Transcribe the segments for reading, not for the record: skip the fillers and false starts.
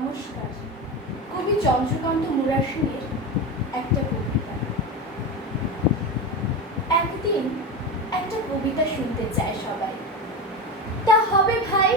নমস্কার। কবি চন্দ্রকান্ত মুরাশিনের একটা কবিতা। একদিন একটা কবিতা শুনতে চায় সবাই। তা হবে ভাই।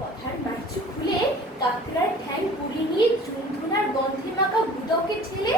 কথার মাইচু খুলে কাকড়ার ঠ্যাং পুড়ি নিয়ে চুনধুনার গন্ধে মাখা গুদকে ঠেলে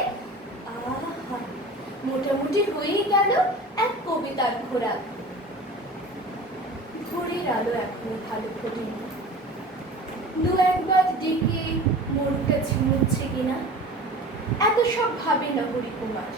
আহা, মোটামুটি হয়েই গেল এক কবিতার খোরাক। ভোরের আলো এখনো ভালো ফোটেনি। দু একবার ডেকে মোড়টা ঝিমুচ্ছে কিনা এত সব ভাবে না হরিকুমার।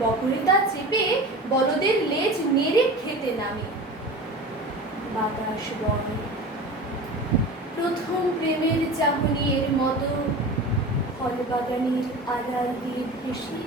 বকরে তা চেপে বলদের লেজ নেড়ে খেতে নামে। বাতাস বয় প্রথম প্রেমের চাহনি এর মতো ফলবাগানের আড়াল দিয়ে ভেসে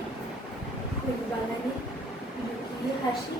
ফুলবাগানে লুকিয়ে হাসি।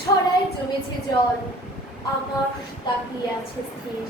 ছড়ায় জমেছে জল, আকাশ তাকিয়ে আছে স্থির।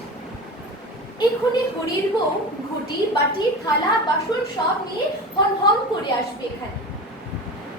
এখনই হরির বউ ঘটি বাটি থালা বাসন সব নিয়ে হন হন করে আসবে এখানে।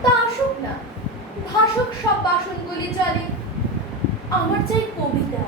তা আসুক না, ভাসুক সব বাসনগুলি চলে। আমার চাই কবিতা,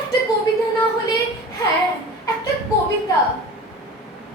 একটা কবিতা না হলে হ্যাঁ একটা কবিতা।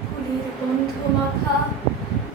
ফুলের গন্ধ মাখা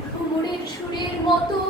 ভ্রমরের সুরের মতো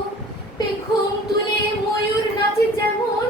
পেখম তুলে ময়ূর নাচে যেমন,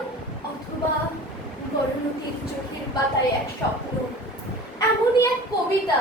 অথবা গরনদীর চোখের পাতায় এক স্বপ্ন, এমনই এক কবিতা।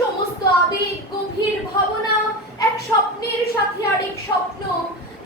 সমস্ত আবেগ গভীর ভাবনা এক স্বপ্নের সাথে আরেক স্বপ্ন।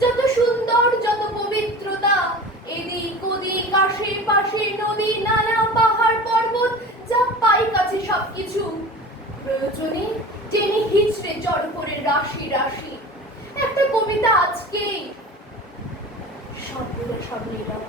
যত সুন্দর যত পবিত্রতা, এদিক ওদিক আশেপাশে নদী নালা পাহাড় পর্বত যা পাই কাছে সবকিছু প্রয়োজনে টেনে হিচড়ে জড় করে রাশি রাশি। একটা কবিতা আজকেই। শব্দটা সব নীরব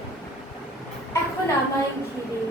এখন আমায় ঘিরে।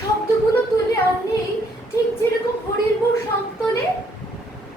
শব্দগুলো তুলে আনলেই ঠিক যেরকম হরির বউ শঙ্খ তোলে।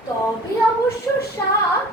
তবে অবশ্য শাক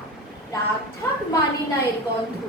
রাগ ঠাক মানি না এর গন্ধ।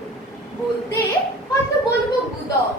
বলতে হয়তো বলবো গুদক।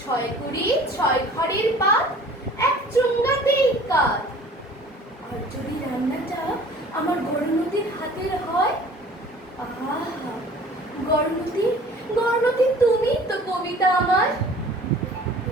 ছয় কুড়ি ছয় ঘরের পাত এক চুঙ্গাতেই কাত। আর যদি রান্নাটা আমার গরনদীর হাতের হয়, আহা গরনদী গরনদী তুমি তো কবিতা আমার।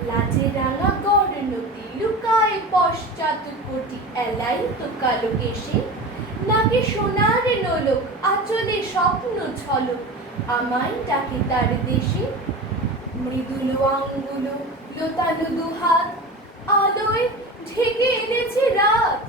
লাজে রাঙা গরনদী লুকায় পশ্চাৎ কোটি এলাই তো কালো কেশে। নাকে সোনার নোলক আঁচলে স্বপ্ন ঝলক আমায় ডাকে তার দেশে। মৃদুল আঙ্গুল লতানো দুহাত আলোয় ঢেকে এনেছে রাত।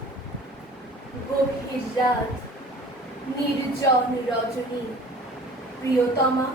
গভীর রাত, নির্জন রজনী, প্রিয়তমা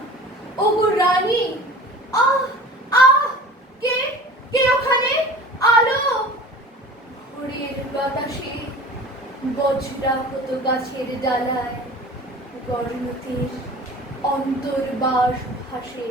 ওগো রানী। আহ আহ কে কে ওখানে? আলো। ভোরের বাতাসে বজ্রাহত গাছের ডালায় গরনদীর অন্তর্বাস ভাসে।